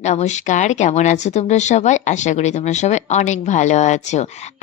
নমস্কার, কেমন আছো তোমরা সবাই? আশা করি তোমরা সবাই অনেক ভালো আছো।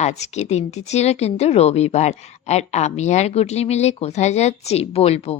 আজকে দিনটি ছিল কিন্তু রবিবার, আর আমি আর গুডলি মিলে কোথায় যাচ্ছি বলবো,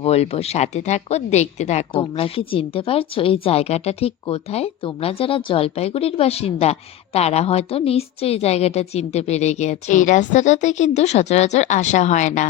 সাথে থাকো, দেখতে থাকো। তোমরা কি চিনতে পারছো এই জায়গাটা ঠিক কোথায়? তোমরা যারা জলপাইগুড়ির বাসিন্দা তারা হয়তো নিশ্চয়ই এই জায়গাটা চিনতে পেরে গেছো। এই রাস্তাটাতে কিন্তু সচরাচর আসা হয় না।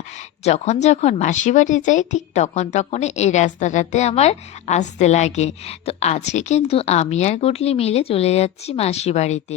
যখন যখন মাসি বাড়ি যাই ঠিক তখনই এই রাস্তাটাতে আমার আসতে লাগে। তো আজকে কিন্তু আমি আর গুডলি মিলে চলে যাচ্ছি মাসি বাড়িতে।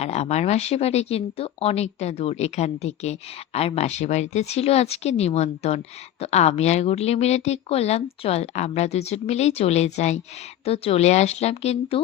আর আমার মাসি বাড়ি কিন্তু অনেকটা দূর এখান থেকে। আর মাসি বাড়িতে ছিল আজকে নিমন্ত্রণ। তো আমি আর গুডলি মিলে ঠিক করলাম চল আমরা দুজন মিলেই চলে যাই। তো চলে আসলাম কিন্তু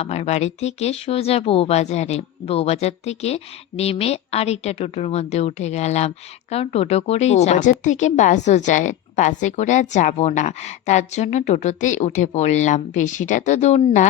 আমার বাড়ি থেকে সোজা বউবাজারে। বউবাজার থেকে নেমে আরেকটা টোটোর মধ্যে উঠে গেলাম, কারণ টোটো করেই বউবাজার থেকে বাসও যায়, বাসে করে আর যাবো না। তার জন্য টোটোতেই উঠে পড়লাম, বেশিটা তো দূর না।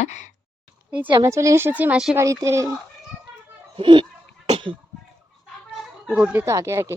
এই যে আমরা চলে এসেছি মাসি বাড়িতে। গুডলি তো আগে আগে।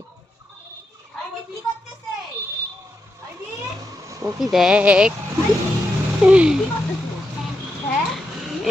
ও কি দেখ,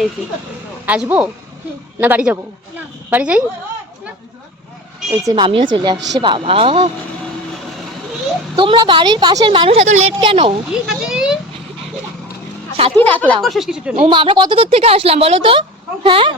এই যে আসবো না বাড়ি যাবো? বাড়ি যাই। এই যে মামিও চলে আসছে। বাবা, তোমরা বাড়ির পাশের মানুষ এত লেট কেন? সাথী রাখলাম। ও মা, আমরা কত দূর থেকে আসলাম বলো তো? হ্যাঁ,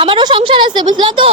আমারও সংসার আছে বুঝলা তো,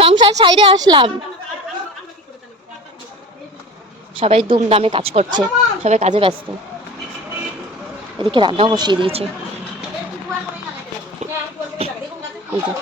সংসার সাইডে আসলাম। সবাই দুমদামে কাজ করছে, সবাই কাজে ব্যস্ত। এদিকে রান্নাও বসিয়ে দিয়েছে। এই যে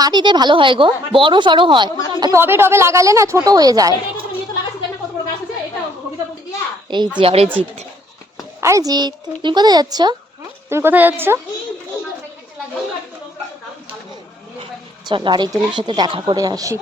মাটিতে ভালো হয় গো, বড় সড়ো হয়। আর টবে টবে লাগালে না ছোট হয়ে যায়। এই যে আরে জিৎ, আরে জিৎ, তুমি কোথায় যাচ্ছ? তুমি কোথায় যাচ্ছ? চলো আরেকজনের সাথে দেখা করে আসি।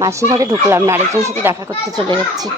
মাসি ঘরে ঢুকলাম না, আরেকজনের সাথে দেখা করতে চলে যাচ্ছি।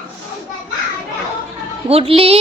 গুডলি,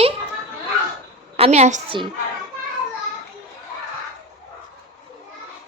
আমি আসছি।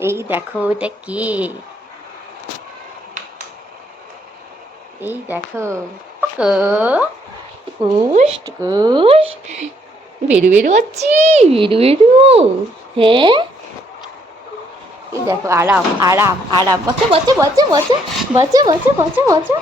এই দেখো এটা কে, এই দেখো কুস কুস, বেরু বেরু আছি, বেরু বেরু। হ্যাঁ, এই দেখো আরাম আরাম আরাম, বসে বসে বসে বসে বসে বসে বসে বসে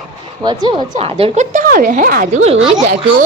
বসে বসে আদর করতে হবে। হ্যাঁ আদর, ওই দেখো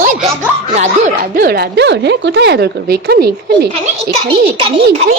আদর আদর আদর। হ্যাঁ কোথায় আদর করবে? এখানে এখানে এখানে এখানে এখানে।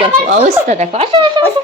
দেখো অবস্থা দেখো, আসো আসো আসো।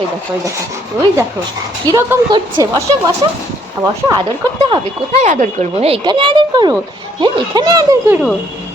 ওই দেখো ওই দেখো ওই দেখো কিরকম করছে। বসো বসো বসো, আদর করতে হবে। কোথায় আদর করবো? হ্যাঁ এখানে আদর করো, হ্যাঁ এখানে আদর করো।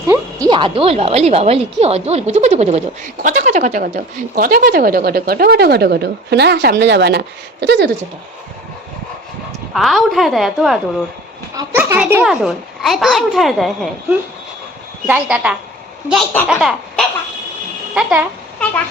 হ্যাঁ কি আদর, বাবালি বাবালি কি আদর। গুজো গুজো গুজো গুজো, কত কত কত কত কত কত কত কত কত কত কত কত। না সামনে যাবা না, ছোট ছোট ছোট। পা উঠায় দেয়, এত আদর ওর, এত আদর। পা উঠায় দেয়। হ্যাঁ যাই, টাটা যাই, টাটা টাটা টাটা।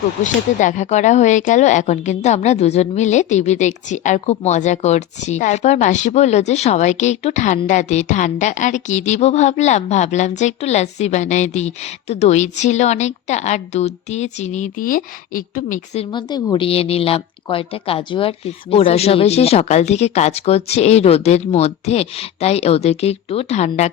কুকুর সাথে দেখা করা হয়ে গেল। এখন কিন্তু আমরা দুজন মিলে টিভি দেখছি আর খুব মজা করছি। তারপর মাসি বললো যে সবাইকে একটু ঠান্ডা দে। ঠান্ডা আর কি দিব ভাবলাম যে একটু লাস্সি বানাই দিই। তো দই ছিল অনেকটা, আর দুধ দিয়ে চিনি দিয়ে একটু মিক্সির মধ্যে ঘুরিয়ে নিলাম, কয়টা কাজু আর কিশমিশ। ওরা সবাই সেই সকাল থেকে কাজ করছে এই রোদের মধ্যে, তাই ওদেরকে একটু ঠান্ডা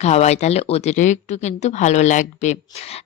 খাওয়াই, তাহলে ওদেরও একটু কিন্তু ভালো লাগবে।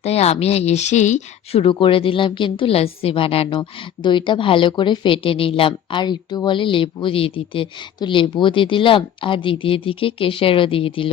তাই আমি এসেই শুরু করে দিলাম কিন্তু লাস্সি বানানো। দইটা ভালো করে ফেটে নিলাম, আর একটু বলে লেবু দিয়ে দিতে, তো লেবুও দিয়ে দিলাম, আর দিদি এদিকে কেশরও দিয়ে দিল।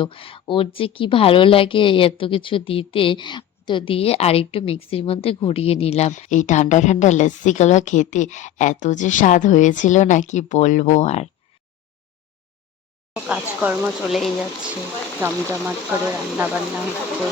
ওর যে কি ভালো লাগে এত কিছু দিতে। তো দিয়ে আর একটু মিক্সির মধ্যে ঘুরিয়ে নিলাম। এই ঠান্ডা ঠান্ডা লাস্সিগুলো খেতে এত যে স্বাদ হয়েছিল না কি বলবো আর। কাজকর্ম চলেই যাচ্ছে, জমজমাট করে রান্না বান্না হচ্ছে।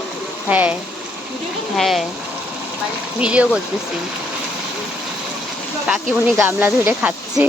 হ্যাঁ হ্যাঁ, ভিডিও করতেছি। কাকিমুনি গামলা ধরে খাচ্ছে।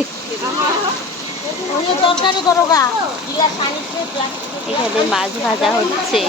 এখানে মাছ ভাজা হচ্ছে।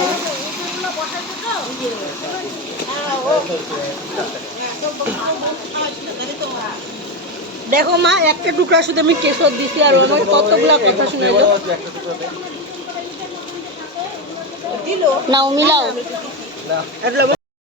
দেখো মা, একটা টুকরা শুধু আমি কেশর দিছি, আর ওর মধ্যে কতগুলা কথা শুনাইলো। নাও মিলাও,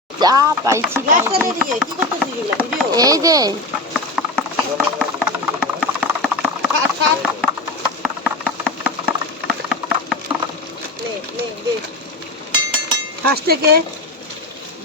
যা পাইছি তাই। এই যে ফার্স্ট থেকে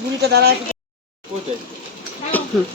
বুড়িটা দাঁড়ায়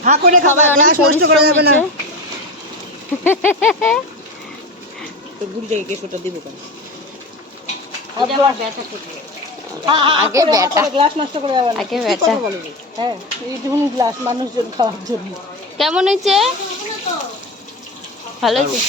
হ্যাঁ করে খাবার গ্লাস নষ্ট করা যাবে না তো বুড়ি থেকে কেশরটা দিব কেন আগে ব্যাটা গ্লাস নষ্ট করে যাবে না আগে ব্যাটা হ্যাঁ এইটুকুনি গ্লাস মানুষজন খাওয়ার জন্য কেমন হয়েছে ভালো হয়েছে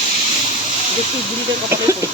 দেখি বুড়িদের কথাটাই বলবো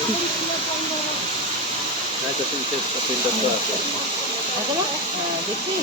হ্যাঁ দেখি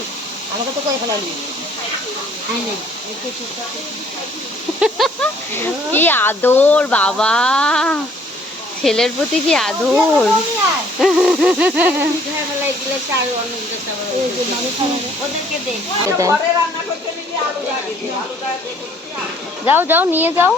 আমাকে তো কয়েকখানা আনবি কি আদর বাবা, ছেলের প্রতি কি আদর। যাও যাও নিয়ে যাও,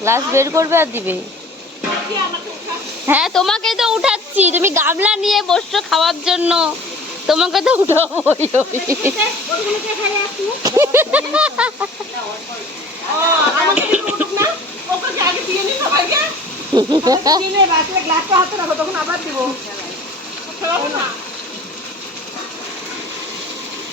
গ্লাস বের করবে আর দিবে। হ্যাঁ তোমাকে তো উঠাচ্ছি, তুমি গামলা নিয়ে বসছো খাওয়ার জন্য, তোমাকে তো উঠাবো।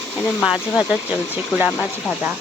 এখানে মাছ ভাজা চলছে, গুড়া মাছ ভাজা।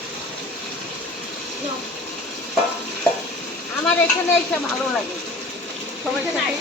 আমার এখানে এইটা ভালো লাগে, সবাই আমার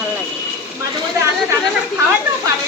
ভালো লাগে। মাঝে মধ্যে আসে তাহলে খাওয়াতেও পারে,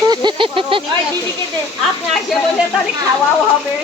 ওই দিদিকে দে, আপনি আসে বলে তাহলে খাওয়াও হবে,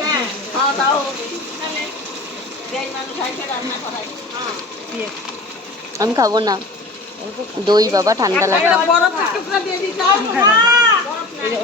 খাওয়া দাওয়া হবে, তাহলে যেই মানুষ আসে রান্না করাই। আমি খাবো না দই বাবা, ঠান্ডা লাগে। বরফের টুকরা দিয়ে দিতে হবে না,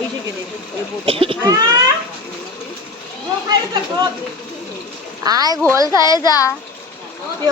ওই থেকে দে, ওই বোতলে আয় ঘোল খায়ে যা।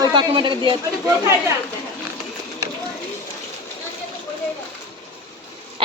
ওই কাকিমাটাকে দিয়ে গোল খাই যা।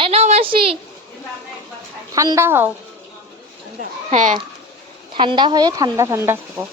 এই নাও মাসি, ঠান্ডা হও। হ্যাঁ ঠান্ডা হয়ে ঠান্ডা ঠান্ডা খাবো।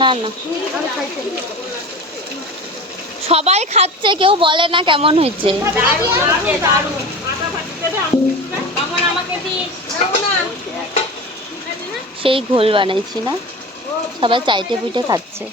না না সবাই খাচ্ছে, কেউ বলে না কেমন হয়েছে। সেই ঘোল বানাইছি না, সবাই চাইটে পুইটে খাচ্ছে।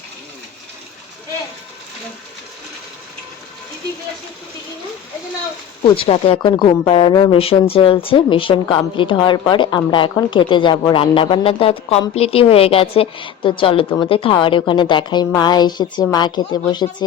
পুচকাকে এখন ঘুম পাড়ানোর মিশন চলছে। মিশন কমপ্লিট হওয়ার পরে আমরা এখন খেতে যাব। রান্না বান্না তো কমপ্লিটই হয়ে গেছে, তো চলো তোমাদের খাওয়ার ওখানে দেখাই। মা এসেছে, মা খেতে বসেছে,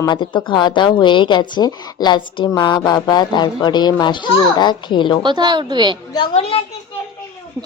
আমাদের তো খাওয়া দাওয়া হয়ে গেছে। লাস্টে মা, বাবা, তারপরে মাসি ওরা খেলো। কোথায় উঠবে?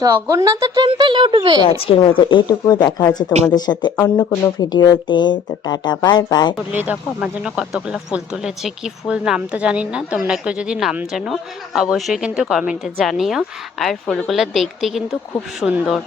জগন্নাথ টেম্পলে উঠবে। তো আজকের মতো এটুকু, দেখা হচ্ছে তোমাদের সাথে অন্য কোনো ভিডিওতে। তো টাটা, বাই বাই। ফুললি দেখো আমার জন্য কতগুলো ফুল তুলেছে, কি ফুল নাম তো জানি না, তোমরা কেউ যদি নাম জানো অবশ্যই কিন্তু কমেন্টে জানিও। আর ফুলগুলো দেখতে কিন্তু খুব সুন্দর,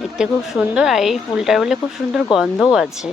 দেখতে খুব সুন্দর, আর এই ফুলটার বলে খুব সুন্দর গন্ধও আছে।